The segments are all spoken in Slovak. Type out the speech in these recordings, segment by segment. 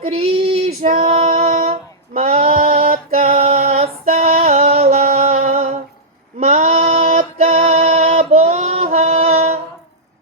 kríža Matka stála, Matka Boha,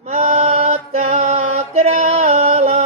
Matka kráľa,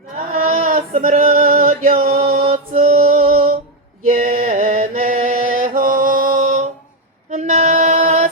na smrť odsudeného, na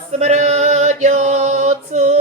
smrť odsudeného.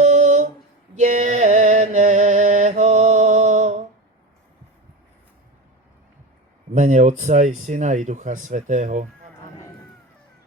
V mene Otca i Syna i Ducha Svätého.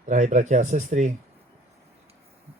Drahí bratia a sestry,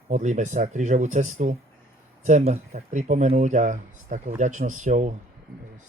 modlíme sa krížovú cestu. Chcem tak pripomenúť a s takou vďačnosťou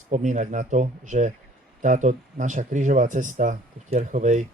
spomínať na to, že táto naša krížová cesta tu v Terchovej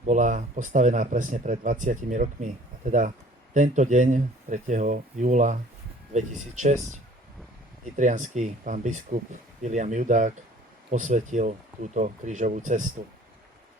bola postavená presne pred 20 rokmi. A teda tento deň, 3. júla 2006, nitriansky pán biskup Viliam Judák posvetil túto krížovú cestu.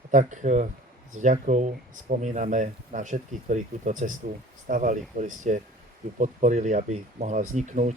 A tak s vďakou spomíname na všetkých, ktorí túto cestu stavali, ktorí ste ju podporili, aby mohla vzniknúť,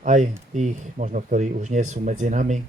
aj tých, možno, ktorí už nie sú medzi nami,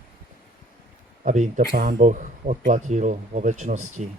aby im to Pán Boh odplatil vo večnosti.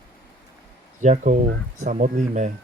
S vďakou sa modlíme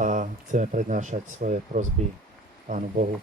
a chceme prednášať svoje prosby Pánu Bohu.